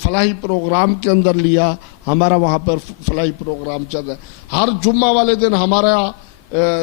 فلاحی پروگرام کے اندر لیا، ہمارا وہاں پر فلاحی پروگرام چل رہا ہے۔ ہر جمعہ والے دن ہمارا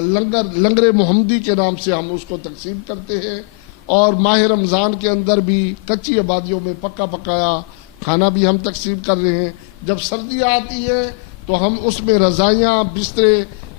لنگر محمدی کے نام سے ہم اس کو تقسیم کرتے ہیں، اور ماہ رمضان کے اندر بھی کچی آبادیوں میں پکا پکایا کھانا بھی ہم تقسیم کر رہے ہیں۔ جب سردیاں آتی ہیں تو ہم اس میں رضائیاں، بسترے،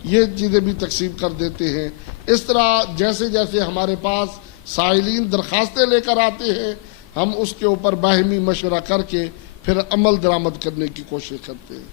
یہ چیزیں بھی تقسیم کر دیتے ہیں۔ اس طرح جیسے جیسے ہمارے پاس سائلین درخواستیں لے کر آتے ہیں، ہم اس کے اوپر باہمی مشورہ کر کے پھر عمل درآمد کرنے کی کوشش کرتے ہیں۔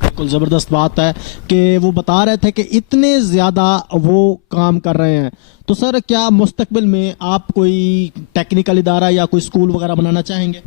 بالکل زبردست بات ہے کہ وہ بتا رہے تھے کہ اتنے زیادہ وہ کام کر رہے ہیں، تو سر کیا مستقبل میں آپ کوئی ٹیکنیکل ادارہ یا کوئی اسکول وغیرہ بنانا چاہیں گے؟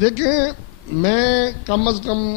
دیکھیں، میں کم از کم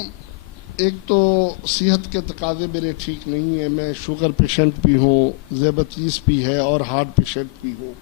ایک تو صحت کے تقاضے میرے ٹھیک نہیں ہیں، میں شوگر پیشنٹ بھی ہوں، ذیابیطس بھی ہے اور ہارٹ پیشنٹ بھی ہوں۔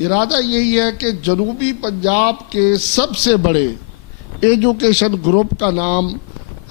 ارادہ یہی ہے کہ جنوبی پنجاب کے سب سے بڑے ایجوکیشن گروپ کا نام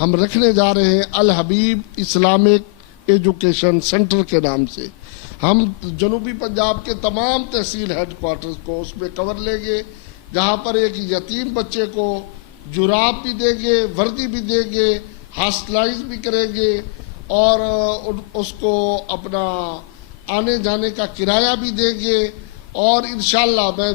ہم رکھنے جا رہے ہیں الحبیب اسلامک ایجوکیشن سینٹر کے نام سے۔ ہم جنوبی پنجاب کے تمام تحصیل ہیڈ کوارٹرز کو اس میں کور لیں گے، جہاں پر ایک یتیم بچے کو جراب بھی دیں گے، وردی بھی دیں گے، ہاسٹلائز بھی کریں گے، اور اس کو اپنا آنے جانے کا کرایہ بھی دیں گے، اور انشاءاللہ میں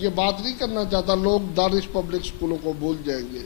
یہ بات نہیں کرنا چاہتا، لوگ دانش پبلک اسکولوں کو بھول جائیں گے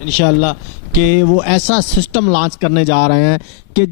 انشاءاللہ کہ وہ ایسا سسٹم لانچ کرنے جا رہے ہیں کہ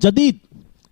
جدید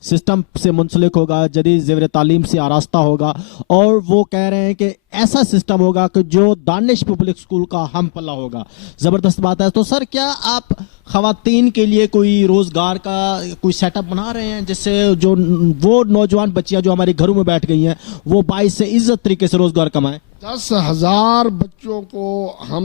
سسٹم سے منسلک ہوگا، جدید زیور تعلیم سے آراستہ ہوگا، اور وہ کہہ رہے ہیں کہ ایسا سسٹم ہوگا کہ جو دانش پبلک اسکول کا ہم پلہ ہوگا۔ زبردست بات ہے۔ تو سر کیا آپ خواتین کے لیے کوئی روزگار کا کوئی سیٹ اپ بنا رہے ہیں، جس سے جو وہ نوجوان بچیاں جو ہمارے گھروں میں بیٹھ گئی ہیں وہ باعث عزت طریقے سے روزگار کمائیں؟ 10,000 بچوں کو ہم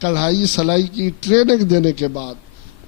کڑھائی سلائی کی ٹریننگ دینے کے بعد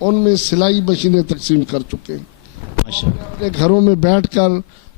ان میں سلائی مشینیں تقسیم کر چکے ہیں۔ اپنے گھروں میں بیٹھ کر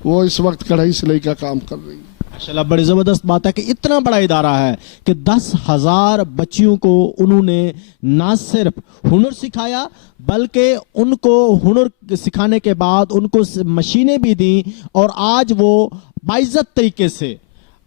وہ اس وقت کڑھائی سلائی کا کام کر رہی ہیں۔ ماشاءاللہ، بڑی زبردست بات ہے کہ اتنا بڑا ادارہ ہے کہ 10,000 بچیوں کو انہوں نے نہ صرف ہنر سکھایا بلکہ ان کو ہنر سکھانے کے بعد ان کو مشینیں بھی دیں، اور آج وہ باعزت طریقے سے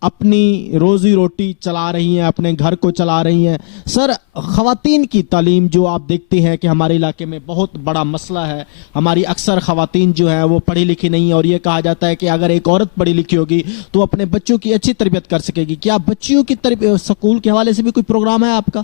اپنی روزی روٹی چلا رہی ہیں، اپنے گھر کو چلا رہی ہیں۔ سر، خواتین کی تعلیم جو آپ دیکھتے ہیں کہ ہمارے علاقے میں بہت بڑا مسئلہ ہے، ہماری اکثر خواتین جو ہیں وہ پڑھی لکھی نہیں، اور یہ کہا جاتا ہے کہ اگر ایک عورت پڑھی لکھی ہوگی تو اپنے بچوں کی اچھی تربیت کر سکے گی۔ کیا بچیوں کی سکول کے حوالے سے بھی کوئی پروگرام ہے آپ کا؟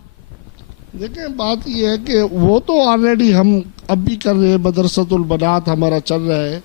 دیکھیں، بات یہ ہے کہ وہ تو آلریڈی ہم اب بھی کر رہے ہیں، مدرسۃ البنات ہمارا چل رہا ہے۔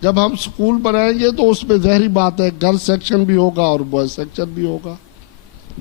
جب ہم سکول بنائیں گے تو اس میں ظاہری بات ہے گرل سیکشن بھی ہوگا اور بوائز سیکشن بھی ہوگا،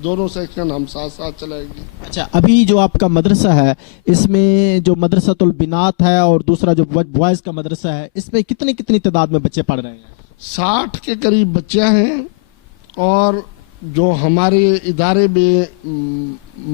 دونوں سیکشن ہم ساتھ ساتھ چلائیں گے۔ اچھا، ابھی جو آپ کا مدرسہ ہے اس میں جو مدرسۃ البنات ہے اور دوسرا جو بوائز کا مدرسہ ہے، اس میں کتنی تعداد میں بچے پڑھ رہے ہیں؟ 60 کے قریب بچے ہیں، اور جو ہمارے ادارے میں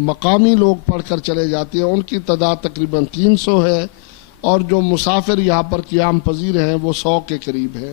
مقامی لوگ پڑھ کر چلے جاتے ہیں ان کی تعداد تقریباً 300 ہے، اور جو مسافر یہاں پر قیام پذیر ہیں وہ 100 کے قریب ہیں،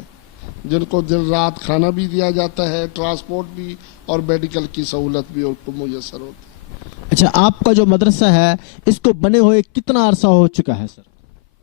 جن کو دن رات کھانا بھی دیا جاتا ہے، ٹرانسپورٹ بھی اور میڈیکل کی سہولت بھی ان کو میسر ہوتی ہے۔ اچھا، آپ کا جو مدرسہ ہے اس کو بنے ہوئے کتنا عرصہ ہو چکا ہے سر؟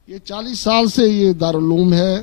یہ 40 سال سے یہ دارالعلوم ہے،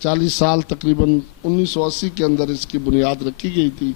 40 سال تقریباً 1980 کے اندر اس کی بنیاد رکھی گئی تھی،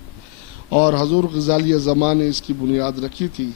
اور حضور غزالی زمان نے اس کی بنیاد رکھی تھی،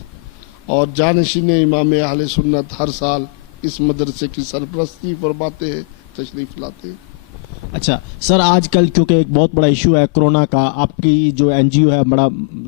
اور جانشین امام اہل سنت ہر سال اس مدرسے کی سرپرستی فرماتے ہیں، تشریف لاتے ہیں۔ اچھا سر، آج کل کیونکہ ایک بہت بڑا ایشو ہے کورونا کا، آپ کی جو این جی او ہے بڑا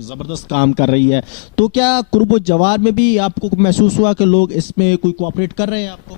زبردست کام کر رہی ہے، تو کیا قرب و جوار میں بھی آپ کو محسوس ہوا کہ لوگ اس میں کوئی کوآپریٹ کر رہے ہیں آپ کو؟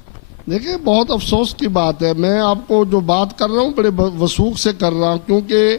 دیکھیں، بہت افسوس کی بات ہے، میں آپ کو جو بات کر رہا ہوں بڑے وثوق سے کر رہا ہوں، کیونکہ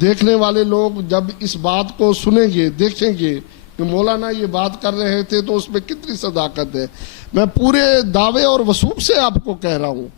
دیکھنے والے لوگ جب اس بات کو سنیں گے، دیکھیں گے کہ مولانا یہ بات کر رہے تھے تو اس میں کتنی صداقت ہے۔ میں پورے دعوے اور وثوق سے آپ کو کہہ رہا ہوں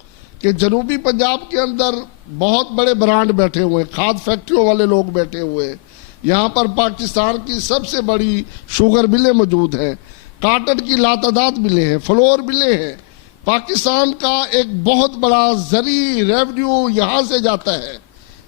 کہ جنوبی پنجاب کے اندر بہت بڑے برانڈ بیٹھے ہوئے ہیں، کھاد فیکٹریوں والے لوگ بیٹھے ہوئے ہیں، یہاں پر پاکستان کی سب سے بڑی شوگر ملیں موجود ہیں، کاٹن کی لاتعداد ملیں ہیں، فلور ملیں ہیں، پاکستان کا ایک بہت بڑا زرعی ریونیو یہاں سے جاتا ہے۔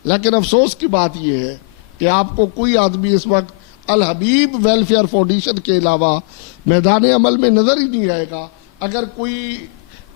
لیکن افسوس کی بات یہ ہے کہ آپ کو کوئی آدمی اس وقت الحبیب ویلفیئر فاؤنڈیشن کے علاوہ میدان عمل میں نظر ہی نہیں آئے گا۔ اگر کوئی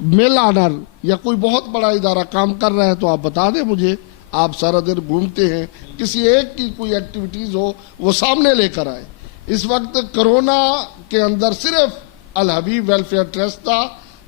مل آنر یا کوئی بہت بڑا ادارہ کام کر رہا ہے تو آپ بتا دیں مجھے، آپ سارا دن گھومتے ہیں, کسی ایک کی کوئی ایکٹیویٹیز ہو وہ سامنے لے کر آئے. اس وقت کرونا کے اندر صرف الحبیب ویلفیئر ٹرسٹ تھا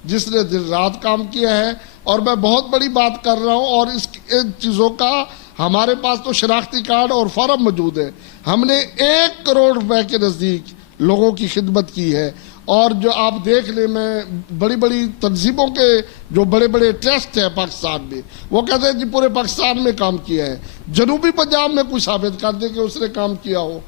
جس نے دن رات کام کیا ہے, اور میں بہت بڑی بات کر رہا ہوں, اور ان چیزوں کا ہمارے پاس تو شناختی کارڈ اور فارم موجود ہے. ہم نے 1 کروڑ روپے کے نزدیک لوگوں کی خدمت کی ہے. اور جو آپ دیکھ لیں, میں بڑی بڑی تنظیموں کے جو بڑے بڑے ٹرسٹ ہیں پاکستان میں, وہ کہتے ہیں جی پورے پاکستان میں کام کیا ہے, جنوبی پنجاب میں کوئی ثابت کر دے کہ اس نے کام کیا ہو,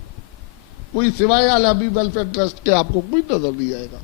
کوئی سوائے الحبیب ویلفیئر ٹرسٹ کے آپ کو کوئی نظر نہیں آئے گا.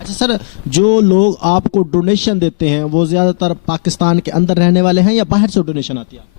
اچھا سر, جو لوگ آپ کو ڈونیشن دیتے ہیں وہ زیادہ تر پاکستان کے اندر رہنے والے ہیں یا باہر سے ڈونیشن آتی ہے؟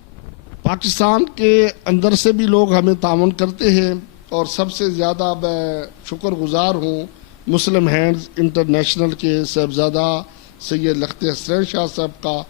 پاکستان کے اندر سے بھی لوگ ہمیں تعاون کرتے ہیں, اور سب سے زیادہ میں شکر گزار ہوں مسلم ہینڈز انٹرنیشنل کے صاحبزادہ سید لخت حسین شاہ صاحب کا,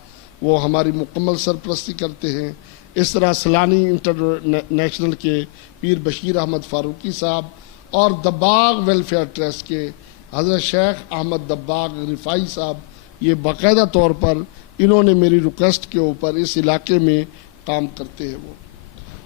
وہ ہماری مکمل سرپرستی کرتے ہیں. اس طرح سلانی انٹرنیشنل کے پیر بشیر احمد فاروقی صاحب, اور دباغ ویلفیئر ٹرسٹ کے حضرت شیخ احمد دباغ رفائی صاحب, یہ باقاعدہ طور پر انہوں نے میری ریکویسٹ کے اوپر اس علاقے میں کام کرتے ہیں وہ.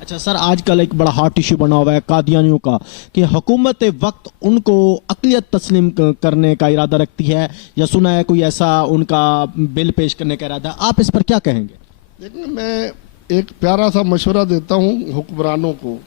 اچھا سر, آج کل ایک بڑا ہاٹ ایشو بنا ہوا ہے قادیانیوں کا کہ حکومت وقت ان کو اقلیت تسلیم کرنے کا ارادہ رکھتی ہے, یا سنا ہے کوئی ایسا ان کا بل پیش کرنے کا ارادہ ہے, آپ اس پر کیا کہیں گے؟ دیکھیں, میں ایک پیارا سا مشورہ دیتا ہوں حکمرانوں کو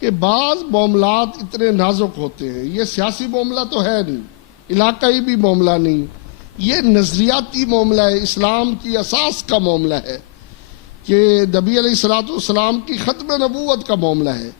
کہ بعض معاملات اتنے نازک ہوتے ہیں, یہ سیاسی معاملہ تو ہے نہیں, علاقائی بھی معاملہ نہیں, یہ نظریاتی معاملہ ہے, اسلام کی اساس کا معاملہ ہے, کہ نبی علیہ الصلوۃ والسلام کی ختم نبوت کا معاملہ ہے.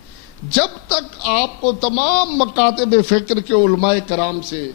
جب تک آپ کو تمام مکاتب فکر کے علماء کرام سے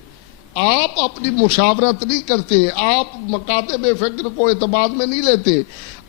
آپ اپنی مشاورت نہیں کرتے, آپ مکاتب فکر کو اعتماد میں نہیں لیتے,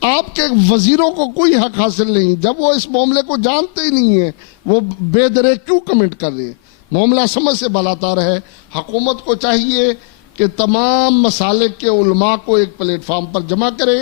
آپ کے وزیروں کو کوئی حق حاصل نہیں, جب وہ اس معاملے کو جانتے ہی نہیں ہیں وہ بے درے کیوں کمنٹ کر رہے ہیں؟ معاملہ سمجھ سے بالاتر ہے. حکومت کو چاہیے کہ تمام مسالک کے علماء کو ایک پلیٹ فارم پر جمع کرے,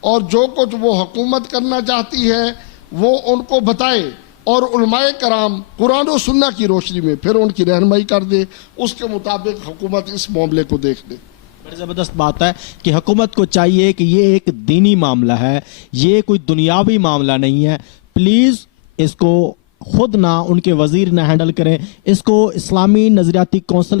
اور جو کچھ وہ حکومت کرنا چاہتی ہے وہ ان کو بتائے, اور علماء کرام قرآن و سنت کی روشنی میں پھر ان کی رہنمائی کر دے, اس کے مطابق حکومت اس معاملے کو دیکھ لے. بڑی زبردست بات ہے کہ حکومت کو چاہیے کہ یہ ایک دینی معاملہ ہے, یہ کوئی دنیاوی معاملہ نہیں ہے. پلیز اس کو خود نہ ان کے وزیر نہ ہینڈل کریں, اس کو اسلامی نظریاتی کونسل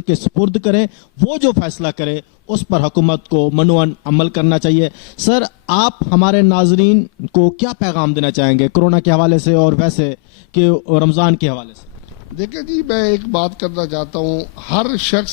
کے سپرد کریں, وہ جو فیصلہ کرے اس پر حکومت کو منوعاً عمل کرنا چاہیے. سر, آپ ہمارے ناظرین کو کیا پیغام دینا چاہیں گے کورونا کے حوالے سے اور ویسے کہ رمضان کے حوالے سے؟ دیکھیں جی, میں ایک بات کرنا چاہتا ہوں, ہر شخص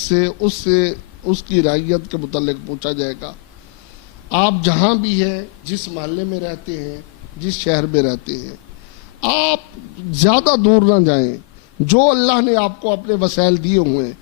سے اس کی رعیت کے متعلق پوچھا جائے گا. آپ جہاں بھی ہیں, جس محلے میں رہتے ہیں, جس شہر میں رہتے ہیں, آپ زیادہ دور نہ جائیں. جو اللہ نے آپ کو اپنے وسائل دیے ہوئے ہیں,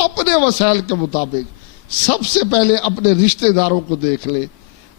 اپنے وسائل کے مطابق سب سے پہلے اپنے رشتہ داروں کو دیکھ لیں.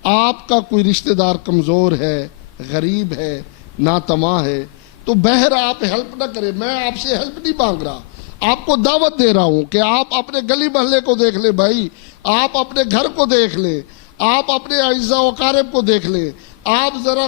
آپ کا کوئی رشتہ دار کمزور ہے, غریب ہے, ناتواں ہے, تو بہر آپ ہیلپ نہ کریں. میں آپ سے ہیلپ نہیں مانگ رہا, آپ کو دعوت دے رہا ہوں کہ آپ اپنے گلی محلے کو دیکھ لیں بھائی, آپ اپنے گھر کو دیکھ لیں, آپ اپنے اعزاء و اقارب کو دیکھ لیں. آپ ذرا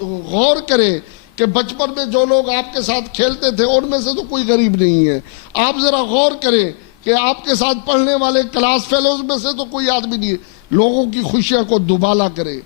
غور کریں کہ بچپن میں جو لوگ آپ کے ساتھ کھیلتے تھے ان میں سے تو کوئی غریب نہیں ہے. آپ ذرا غور کریں کہ آپ کے ساتھ پڑھنے والے کلاس فیلوز میں سے تو کوئی آدمی نہیں ہے. لوگوں کی خوشیاں کو دوبالا کریں.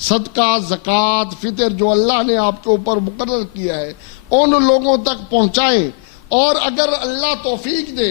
صدقہ, زکوٰۃ, فطر جو اللہ نے آپ کے اوپر مقرر کیا ہے ان لوگوں تک پہنچائیں. اور اگر اللہ توفیق دے,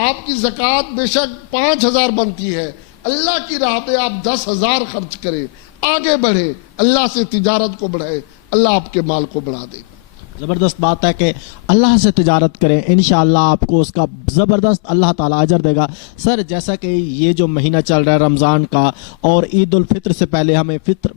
آپ کی زکوٰۃ بے شک 5,000 بنتی ہے, اللہ کی راہ پہ آپ 10,000 خرچ کریں, آگے بڑھیں, اللہ سے تجارت کو بڑھائیں, اللہ آپ کے مال کو بڑھا دے گا. زبردست بات ہے کہ اللہ سے تجارت کریں, انشاءاللہ آپ کو اس کا زبردست اللہ تعالیٰ اجر دے گا. سر, جیسا کہ یہ جو مہینہ چل رہا ہے رمضان کا, اور عید الفطر سے پہلے ہمیں فطر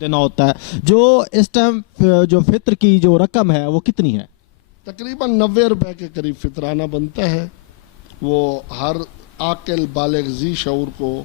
دینا ہوتا ہے, جو اس ٹائم جو فطر کی جو رقم ہے وہ کتنی ہے؟ تقریباً 90 روپے کے قریب فطرانہ بنتا ہے. وہ ہر عاقل بالغ ذی شعور کو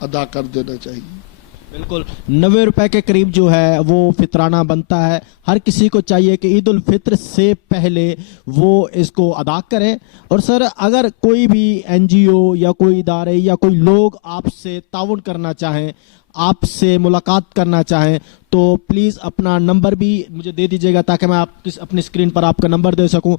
ادا کر دینا چاہیے. بالکل 90 روپے کے قریب جو ہے وہ فطرانہ بنتا ہے. ہر کسی کو چاہیے کہ عید الفطر سے پہلے وہ اس کو ادا کریں. اور سر, اگر کوئی بھی NGO یا کوئی ادارے یا کوئی لوگ آپ سے تعاون کرنا چاہیں, آپ سے ملاقات کرنا چاہیں, تو پلیز اپنا نمبر بھی مجھے دے دیجیے گا تاکہ میں اپنی اسکرین پر آپ کا نمبر دے سکوں.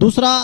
دوسرا,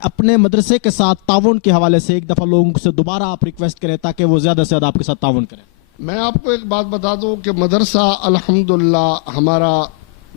اپنے مدرسے کے ساتھ تعاون کے حوالے سے ایک دفعہ لوگوں سے دوبارہ آپ ریکویسٹ کریں تاکہ وہ زیادہ سے زیادہ آپ کے ساتھ تعاون کریں. میں آپ کو ایک بات بتا دوں کہ مدرسہ الحمدللہ ہمارا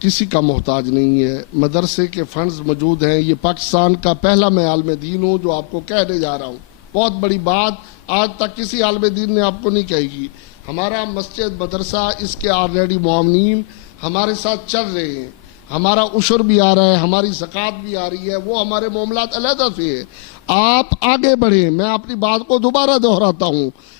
کسی کا محتاج نہیں ہے. مدرسے کے فنڈز موجود ہیں. یہ پاکستان کا پہلا میں عالم دین ہوں جو آپ کو کہنے جا رہا ہوں. بہت بڑی بات آج تک کسی عالم دین نے آپ کو نہیں کہی گی. ہمارا مسجد مدرسہ اس کے آلریڈی معاونین ہمارے ساتھ چل رہے ہیں. ہمارا عشر بھی آ رہا ہے, ہماری زکوٰۃ بھی آ رہی ہے, وہ ہمارے معاملات علیحدہ سے ہے. آپ آگے بڑھیں. میں اپنی بات کو دوبارہ دہراتا ہوں,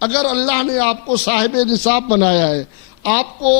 اگر اللہ نے آپ کو صاحب نصاب بنایا ہے, آپ کو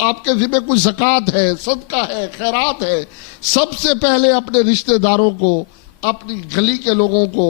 آپ کے ذمہ کوئی زکوٰۃ ہے, صدقہ ہے, خیرات ہے, سب سے پہلے اپنے رشتہ داروں کو, اپنی گلی کے لوگوں کو,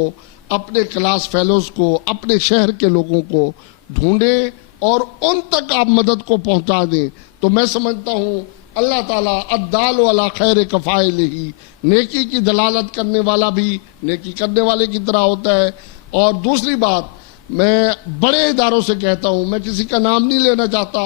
اپنے کلاس فیلوز کو, اپنے شہر کے لوگوں کو ڈھونڈیں اور ان تک آپ مدد کو پہنچا دیں. تو میں سمجھتا ہوں اللہ تعالیٰ الدال علی خیر کفاعلہ, نیکی کی دلالت کرنے والا بھی نیکی کرنے والے کی طرح ہوتا ہے. اور دوسری بات میں بڑے اداروں سے کہتا ہوں, میں کسی کا نام نہیں لینا چاہتا,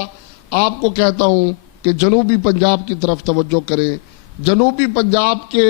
آپ کو کہتا ہوں کہ جنوبی پنجاب کی طرف توجہ کریں. جنوبی پنجاب کے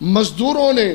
مزدوروں نے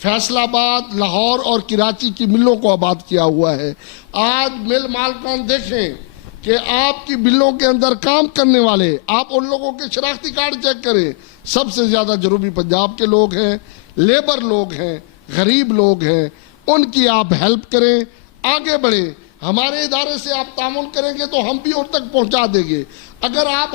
فیصل آباد, لاہور اور کراچی کی ملوں کو آباد کیا ہوا ہے. آج مل مالکان دیکھیں کہ آپ کی ملوں کے اندر کام کرنے والے, آپ ان لوگوں کے شناختی کارڈ چیک کریں, سب سے زیادہ جنوبی پنجاب کے لوگ ہیں, لیبر لوگ ہیں, غریب لوگ ہیں. ان کی آپ ہیلپ کریں, آگے بڑھیں. ہمارے ادارے سے آپ تعاون کریں گے تو ہم بھی ان تک پہنچا دیں گے. اگر آپ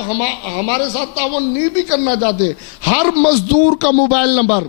ہمارے ساتھ تعاون نہیں بھی کرنا چاہتے, ہر مزدور کا موبائل نمبر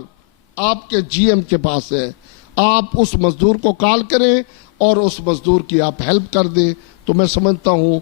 آپ کے جی ایم کے پاس ہے. آپ اس مزدور کو کال کریں اور اس مزدور کی آپ ہیلپ کر دیں. تو میں سمجھتا ہوں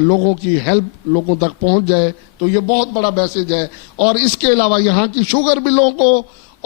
لوگوں کی ہیلپ لوگوں تک پہنچ جائے تو یہ بہت بڑا میسج ہے. اور اس کے علاوہ یہاں کی شوگر ملوں کو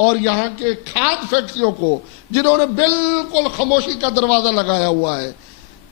اور یہاں کے کھاد فیکٹریوں کو جنہوں نے بالکل خاموشی کا دروازہ لگایا ہوا ہے,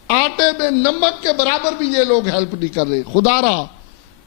آٹے میں نمک کے برابر بھی یہ لوگ ہیلپ نہیں کر رہے. خدا را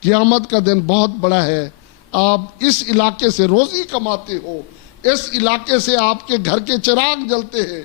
قیامت کا دن بہت بڑا ہے. آپ اس علاقے سے روزی کماتے ہو, اس علاقے سے آپ کے گھر کے چراغ جلتے ہیں,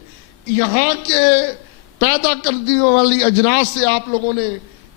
یہاں کے پیدا کرنے والی اجناس سے آپ لوگوں نے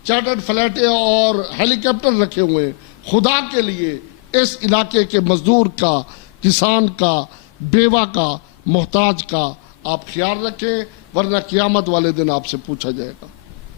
چارٹرڈ فلائٹیں اور ہیلی کاپٹر رکھے ہوئے ہیں. خدا کے لیے اس علاقے کے مزدور کا, کسان کا, بیوہ کا, محتاج کا آپ خیال رکھیں, ورنہ قیامت والے دن آپ سے پوچھا جائے گا.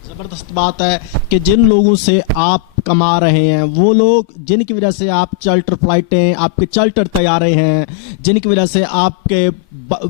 زبردست بات ہے کہ جن لوگوں سے آپ کما رہے ہیں, وہ لوگ جن کی وجہ سے آپ چارٹر فلائٹیں, آپ کے چارٹر طیارے ہیں, جن کی وجہ سے آپ کے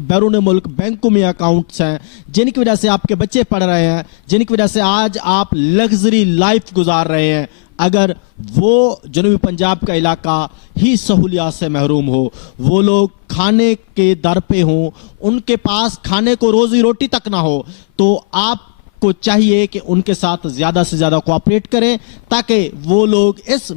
بیرون ملک بینکوں میں اکاؤنٹس ہیں, جن کی وجہ سے آپ کے بچے پڑھ رہے ہیں, جن کی وجہ سے آج آپ لگژری لائف گزار رہے ہیں, اگر وہ جنوبی پنجاب کا علاقہ ہی سہولیات سے محروم ہو, وہ لوگ کھانے کے در پہ ہوں, ان کے پاس کھانے کو روزی روٹی تک نہ ہو, تو آپ کو چاہیے کہ ان کے ساتھ زیادہ سے زیادہ کوآپریٹ کریں تاکہ وہ لوگ اس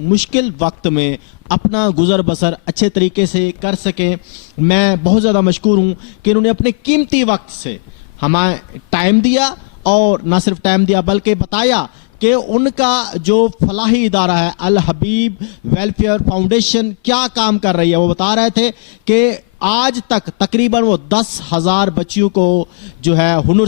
مشکل وقت میں اپنا گزر بسر اچھے طریقے سے کر سکیں. میں بہت زیادہ مشکور ہوں کہ انہوں نے اپنے قیمتی وقت سے ہمیں ٹائم دیا, اور نہ صرف ٹائم دیا بلکہ بتایا کہ ان کا جو فلاحی ادارہ ہے الحبیب ویلفیئر فاؤنڈیشن کیا کام کر رہی ہے. وہ بتا رہے تھے کہ آج تک تقریباً وہ 10,000 بچیوں کو جو ہے ہنر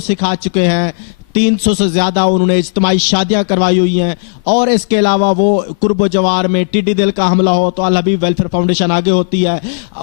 سکھا چکے ہیں, 300 سے زیادہ انہوں نے اجتماعی شادیاں کروائی ہوئی ہیں, اور اس کے علاوہ وہ قرب و جوار میں ٹڈی دل کا حملہ ہو تو الحبیب ویلفیئر فاؤنڈیشن آگے ہوتی ہے.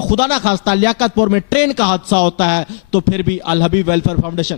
خدا نہ خواستہ لیاقت پور میں ٹرین کا حادثہ ہوتا ہے تو پھر بھی الحبیب ویلفیئر فاؤنڈیشن.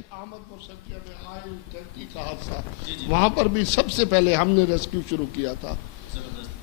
وہاں پر بھی سب سے پہلے ہم نے ریسکیو شروع کیا تھا.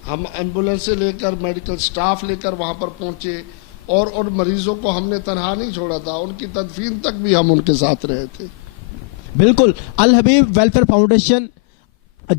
ہم ایمبولینس سے لے کر میڈیکل سٹاف لے کر وہاں پر پہنچے, اور ان مریضوں کو ہم نے تنہا نہیں چھوڑا تھا, ان کی تدفین تک بھی ہم ان کے ساتھ رہے تھے. بالکل, الحبیب ویلفیئر فاؤنڈیشن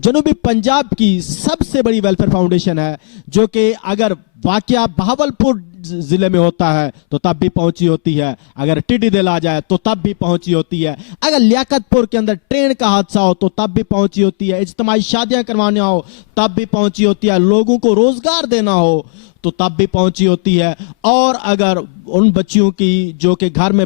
جنوبی پنجاب کی سب سے بڑی ویلفیئر فاؤنڈیشن ہے, جو کہ اگر واقعہ بہاولپور ضلع میں ہوتا ہے تو تب بھی پہنچی ہوتی ہے, اگر ٹڈی دل آ جائے تو تب بھی پہنچی ہوتی ہے, اگر لیاقت پور کے اندر ٹرین کا حادثہ ہو تو تب بھی پہنچی ہوتی ہے, اجتماعی شادیاں کروانا ہو تب بھی پہنچی ہوتی ہے, لوگوں کو روزگار دینا ہو تو تب بھی پہنچی ہوتی ہے, اور اگر ان بچیوں کی جو کہ گھر میں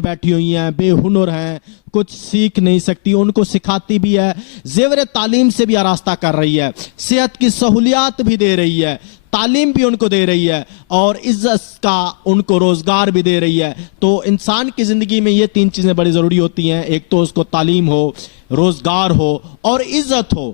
بیٹھی ہوئی ہیں, بے ہنر ہیں, کچھ سیکھ نہیں سکتی, ان کو سکھاتی بھی ہے, زیور تعلیم سے بھی آراستہ کر رہی ہے, صحت کی سہولیات بھی دے رہی ہے, تعلیم بھی ان کو دے رہی ہے, اور عزت کا ان کو روزگار بھی دے رہی ہے. تو انسان کی زندگی میں یہ 3 چیزیں بڑی ضروری ہوتی ہیں, ایک تو اس کو تعلیم ہو, روزگار ہو اور عزت ہو.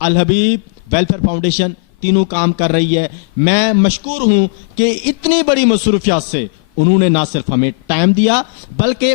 الحبیب ویلفیئر فاؤنڈیشن تینوں کام کر رہی ہے. میں مشکور ہوں کہ اتنی بڑی مصروفیات سے انہوں نے نہ صرف ہمیں ٹائم دیا بلکہ